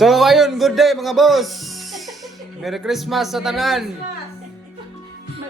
So ayun, good day mga boss. Merry Christmas sa tanan.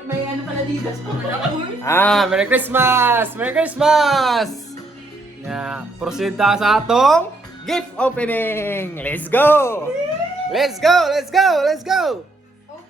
May ano pala dito sa Merry Christmas! Merry Christmas! Proceed ta sa atong gift opening. Let's go! Let's go! Let's go! Let's go!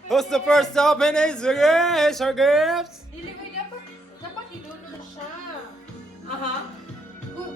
Who's the first to open his gifts? Dili ko dapat idulo siya. Aha.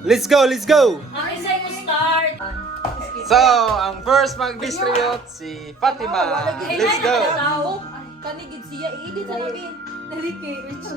Let's go! Let's go! Ang isa yung start. So, ang first mag-distribute si Fatima. Let's go! Kanigid siya i-edit sa kami. Naliki, rich.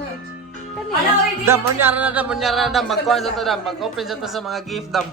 Dam, munyara na dam. Magkuhan sa to dam. Mag-open sa to sa mga gift dam.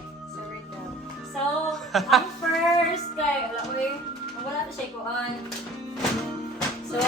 So, ang first kay, wala na siya kuhan. So,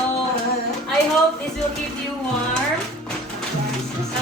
I hope this will keep you warm.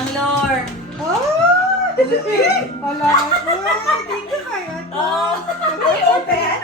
Ang Lord. Wala. Thank you kayo. Oh, Open.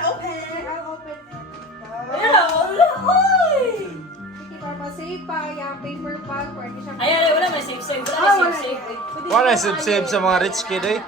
Oy! Sige, papasave pa. Yung paper bag. Pwede siya. Ayan, wala may save. Wala may save. Wala save sa mga rich kid eh.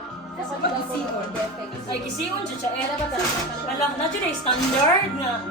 Ay, gisiyon siya. Era ba talaga? Alam, na dyan ay standard nga.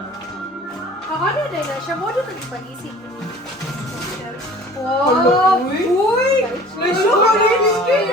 Ano na siya? Mo doon nag-ipagisip. Wow! Uy! May sugar in skin!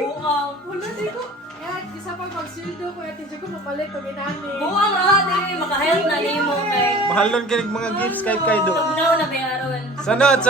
Buang. Wala dito. Yan, isa pag magsildo ko, at hindi ko mapalit ang inani. Buang lahat eh. Makahelp na ni mo kay. Mahal nun kinig mga gifts kahit do. Tugnaw na bayaron. Sunod!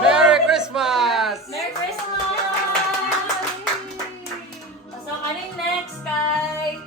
Merry Christmas! Merry Christmas! So, ano yung next kay?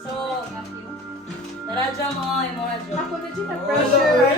So, naradya mo, yung mga joke. Ako na dyan na-pressure.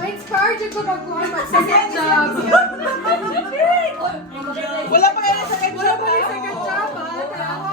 May scar dyan ko magkuhan mag-second job. Wala pa kayo Wala pa yung second job, ha? Kaya ako,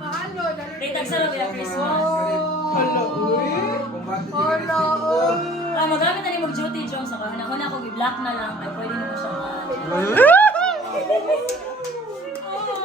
mahal no. Day tagsarap yung Christmas. Hello. Magamit na ni mag-duty, Jong. Sa kahana-huna ako, i-black na lang. Ay, pwede naman siya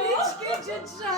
Rich kid dyan siya.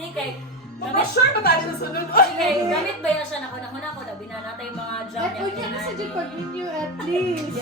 Di kay, Sure ba tayo nasunod? gamit ba yan siya? Nakuna-huna ko, labi na natin yung mga junk. At huwag yan sa dyan pag-renew at least.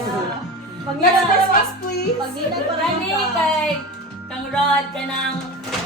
Pag please. Pag nagparani kay kang Rod ka ng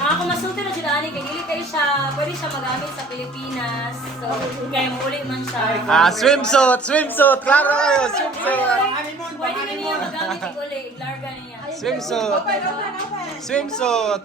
ako masulti na siya ani kay dili kay siya pwede siya magamit sa Pilipinas. So kaya muli man siya. Swimsuit! Klaro kayo! Swimsuit! Pwede na niya magamit yung uli, iglarga niya. Swimsuit!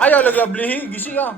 Ayaw laglablihi! Gisi ka!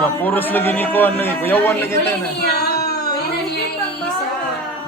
Ba, puros lagi ni Kuan lagi. Kuyawan lagi tayo na. Pwede na niya i-isa.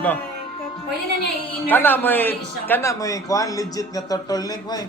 Ba, Pwede na niya i-inner. kana mo Kuan legit nga turtleneck mo eh.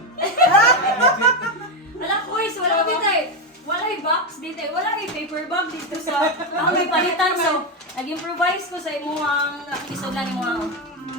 Wala ko is, wala dito eh. Wala yung box dito eh. Wala yung paper bag dito sa ako may palitan. So, nag-improvise ko sa imuhang isulan yung mga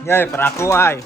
Yay, para ako ay.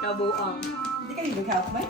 kabuang. Hindi kayo nag-help mo?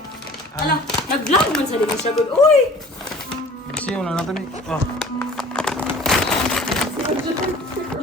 Alam, nag-vlog man sa din siya. Good. Uy! Kasi wala na tabi. Ang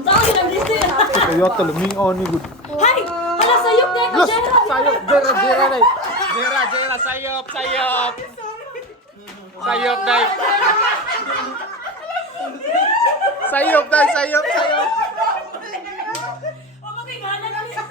tao sila dito yan. Kaya talumingon ni good. Hay! Hala, sayop na ito, Jera! Sayop, Jera, sayop. Sayop, day. Sayop. O, magigana na niya.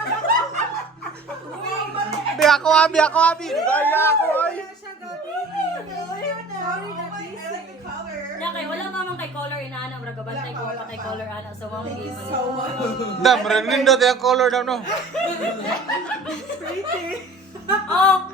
Bi ako abi. Gaya ako ay. Ya, kay wala mamang kay color inaana. Bragabantay ko pa kay color ana. So, mga game. Dam, nindot yung color daw no. Oh!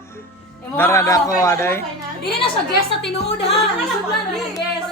Darada ko aday. Dili na siya guest sa tinuod ha. Isod na na guest.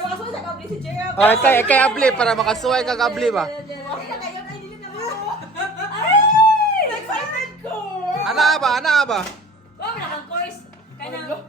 Ay, kay abli para makasuway kag abli ba? Ana ba? Oh, pinakang course. Kanang...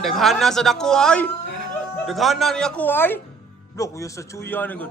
Daghan na sa dako ay. Daghan na niya ko ay. Lo, kuya sa chuya ni good.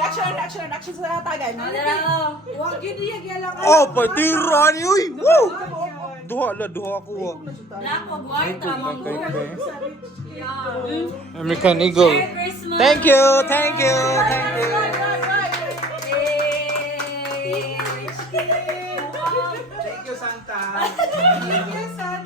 Action sa tagay. Dara, oh. Wag yun niya galang. Patira ni uy. Woo! Duha ko. Black o white, tama mo. Yeah. American Eagle. Merry Christmas! Thank you. Yay! Thank you, Santa.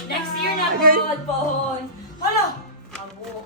Next year na po, pohon. Hala! Abo,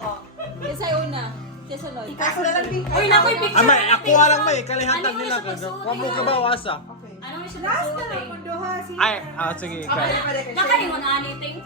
Kasi una. sunod. Ako na lang din. Uy, nakoy picture. Amay, ako lang may kalihantag Ano nila yung kaga. susuot Wa mo niya? ka ba wasa? Okay. Ano yung siya Last nagsuot na eh? lang mundo ha. Ay, sige ikaw. Nakaingon anything?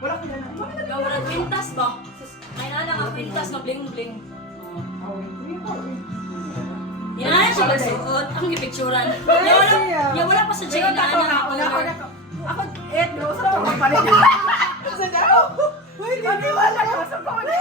Wala ko na lang. Ikaw wala pintas ba? Ay na nga pintas na bling bling. Yan na siya nagsuot. Ang gipicturan. Yan wala pa sa Jay na color. Ako, bro, sa ako pa rin. Sa daw. Uy, di wala ko sa ko na.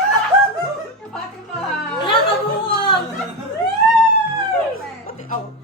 Fatima. Wala ka buwag.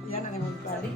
Yan ang imong pari.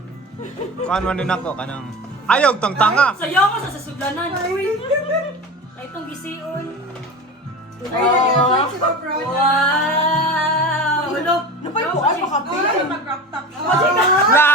Kuan man din ako kanang ayog tong tanga. Sayaw ko sa sasudlanan. Ay itong gisiun. Ay, si bro. Wow! Hello! Napay ko ay makapil. Mag-wrap top. La.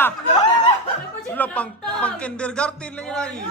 Wala pang kindergarten lang yun.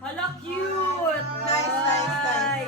Hala, cute! Nice.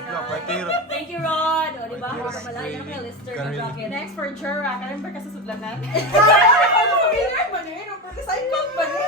Wala pa pero. Thank you, Rod! O, diba? Malayo na kayo, Lister ng jacket. Next for Jura, kalimber ka sa sudlanan. Familiar ba ni? Recycle ba ni?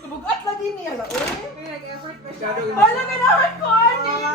Bugat lagi niya la. Uy. Nag-effort pa siya. Wala ka naman ko. O, diba?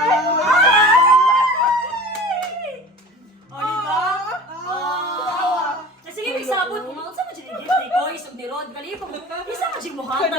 Oh! Sige, may sabot. Kung maunsa mo dyan, ni Koy, sub ni Rod. Kalipong, isa ka dyan muhatag.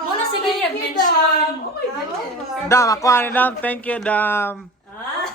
Muna sige, mention. Dam, ako ani Dam. Thank you, Dam. Ah!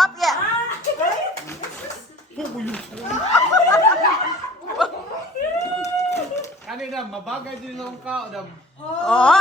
Up, yeah. Ano Dam, mabagay din lang ka, Dam. Oh.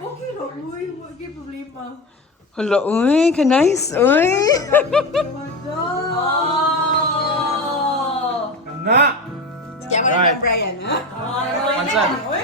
Okay ro, uy, wagi problema. Hala, uy, ka-nice, uy. Oh! Nga. Kaya mo Right. ng Brian, ha? Pansan. Uy.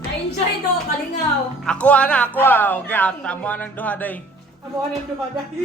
Na-enjoy to, kalingaw. Ako ana, ako ah. Okay, tamo nang duha day. Amo ano yung dumadahi.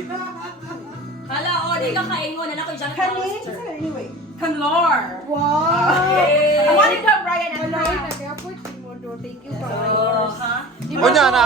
Hala, o, di ka kaingon. Anak ko, dyan ka Kani, Lister. isa anyway. Kanlor. Wow. Yay! I wanted to Brian and Hala, Brian. nag-effort din mo do. Thank you, So, Panginoon. ha? Unya na,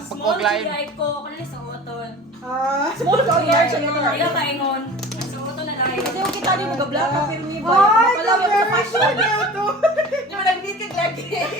Small pagkoglain. GI ko, kanali sa uton. Small to large Di ka kaingon. Sa uton na lang. Kasi yung kita niyo mag-black ka pero ni ba? Ay, Wala mo sa very fashion. good to. Di mo lang dito leggings.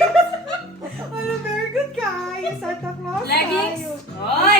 Hala, very good kayo. Santa Claus Leggings? kayo. Oy!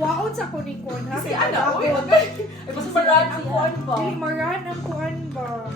Waon sa kunikon, ha? Si Ana, uy, okay. Ay, basta maran ang kuhan ba? Dili maran ang kuan ba?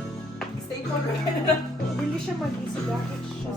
Stay for Brian. Dili siya mag-isugakit siya.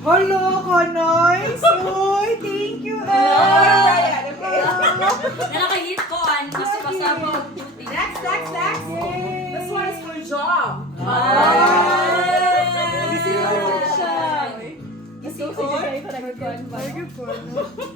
Hello, ka-nice. Uy, thank you, Brian, okay. Na nakahit ko, mas pasabog. Next. Yay! This one is for job. Very good po.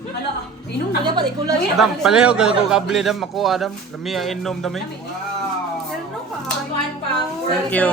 Hala, inom na. Dapat ikulang. Dam, palihog ako kable Dam, ako Adam. Lami ang inom dami. Ano pa? Kuhan pa. Thank you.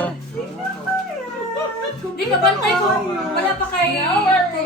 Di ka bantay ko. Wala pa kay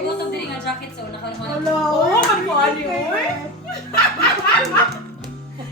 utong dili nga jacket so nakaluman. Hello. Oh, man kuhan niyo.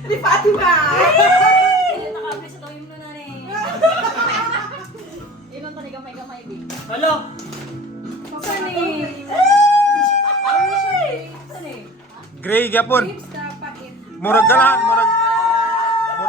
Di Fatima. Hindi nakabli sa toyo mo na rin. Ilan pa ni gamay-gamay bi. Hala. Saan eh? Saan eh? Gray gyapon. Murag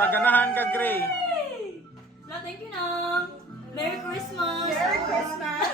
ganahan ka Gray. La, thank you nang. Merry Christmas. Merry Christmas.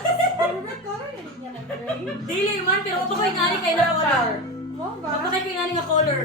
Dili man pero pa ko inani kay na color. Mo ba? Pa kay inani nga color.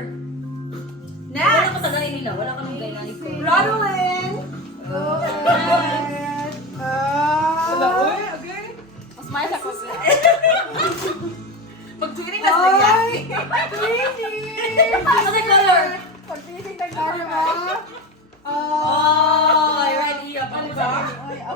Wala Next. ka tagay nila, wala ka nang inani ko. Ronaldin. Wala, uy, okay. Mas may sa kasi. Pag-tuwiring na sa yaki. Ano yung color? Pag-feeling nag-arma. Oh, I ready up. Ano ba?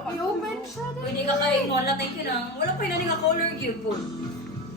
I-open siya. Pwede ka kay Mola, thank you nang. Wala pa inani nga color gyud po.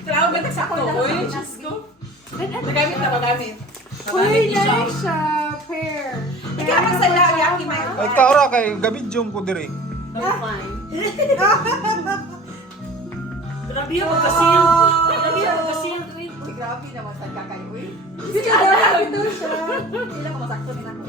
Kailangan ba nagsakto? Uy, Diyos ko. Nagamit na magamit. Uy, nice siya. Pair. Ikaw ang sala, yaki may. Ay kaora kay gabidyong ko diri. Fine. Grabe yung magka-seal. Grabe yung magka-seal. uy. Uy, grabe naman sa kakay. Uy. Hindi ka ito siya. Hindi lang ko masakto din ako.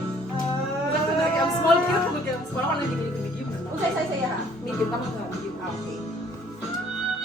Sakto na yung small cute. Yung small ako lang medium. Usay, ha. Medium kami nga. Medium. Okay.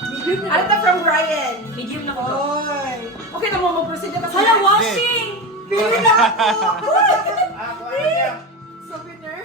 Medium na. Ano na from Brian? Medium na ko. Oy. Okay na mo, mag-proceed na Hala, washing! Pili na ako. Souvenir.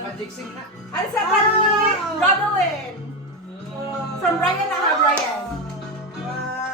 Magic sing na. Ano sa kanya? Ronaldin. From Brian na ha, Brian.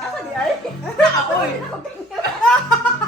Ako di ay. Ako eh.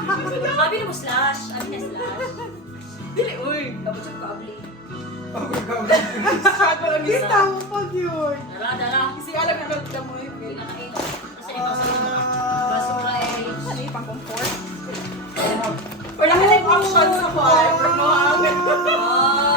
Abi na mo slash. Abi na slash. Dili, uy. Dapat siya kabli. Kita mo pag yun. Dala. Kasi alam na ba mo yun. Hindi na kayo. Kasi ito sa basura eh. Ano yung pang comfort? Wala ka na yung option sa kuwan.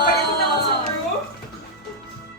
Pwede na ako sa room.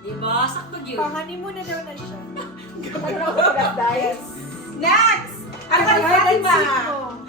Diba? Sakto yun. Pangani mo na daw na siya. Next! Ang kalimutan ba?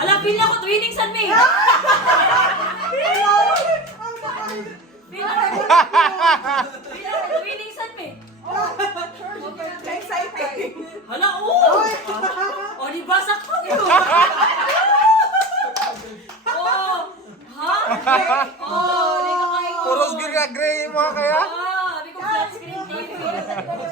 Hala, feel na ko twinning san me. Feel na ko twinning san me. Exciting. Hala, oo. O, diba? Sakto yun. Oh, ha? Oh, di ka kayo. Puros gray mo kaya? Ah, abi ko flat screen TV.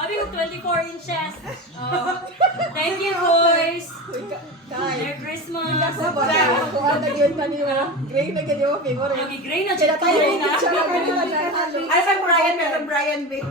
Abi ko 24 inches. Oh. Thank you, boys. Merry Christmas. Lagi gray na dyan gray na. Ano sa Brian? Meron Brian B.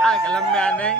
Ay, kalamyan eh.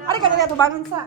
Ano ka na ito? Bangon sa?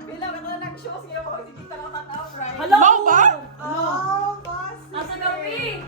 Hello? Mau ba? Oh, boss. Asa na rin?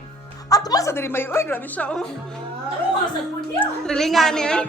At mo sa diri may uy, grabe siya oh. Ano ka sa po niya? Trilingan niya.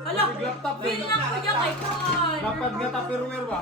Hala, feel na ko niya kay Kuan. Dapat nga tupperware ba?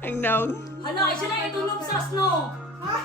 Ang now. Hala, ay siya na itulog sa snow.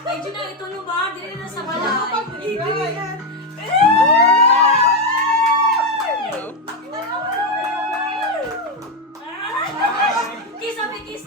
Ay siya na itulog ba? Dili na sa balay.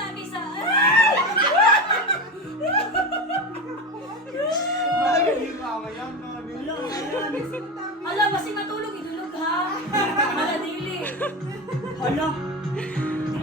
Kisa. Hala, basi matulog, idulog ha. Hala, dili. Hala.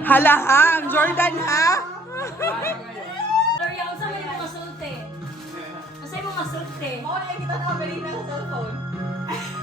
Halahang, Jordan ha? Gloria, unsa man imong masulti? Unsa imong masulti? kita na Amelina sa cellphone.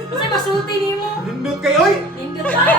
Unsa masulti nimo? Nindot kayo oy! Nindot tayo.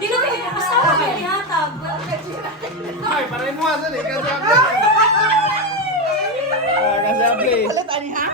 Dili ka basta ka may ihatag. Ay, paray mo asan eh. Kasi abli. Kasi abli. Palit ani ha?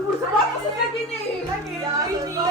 Bakit siya gini? Lagi.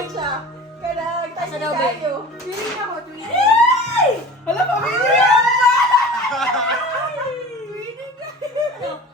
Siya. Kaya Asa daw ba? Feeling ako, twin. Hala, pamilya!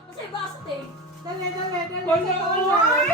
Unsa imong masulti? Dali. Color!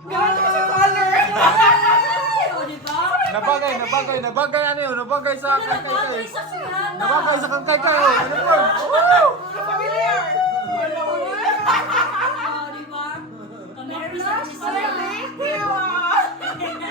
Gano'n sa color! O, di ba? Nabagay ano yun, nabagay sa Ano kangkay ba kayo. sa sihata? Nabagay sa kangkay kayo. Ano po? Familiar! O, di ba? Kamera sa sihata.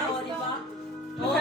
O, di ba? Oh.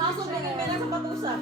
Haso ba yung pera sa patusa?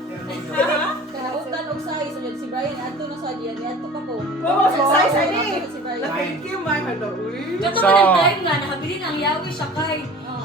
Kanautan og size so si Brian adto na sa diyan adto pa ko. Size ani. Si Brian. Thank you, man. Hello, uy. Kato So- man ang time nga, nakabilin ang yawi siya kay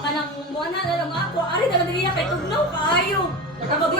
kanang muana na lang ako. Ari na lang diriya kay tugnaw kaayo. Kapag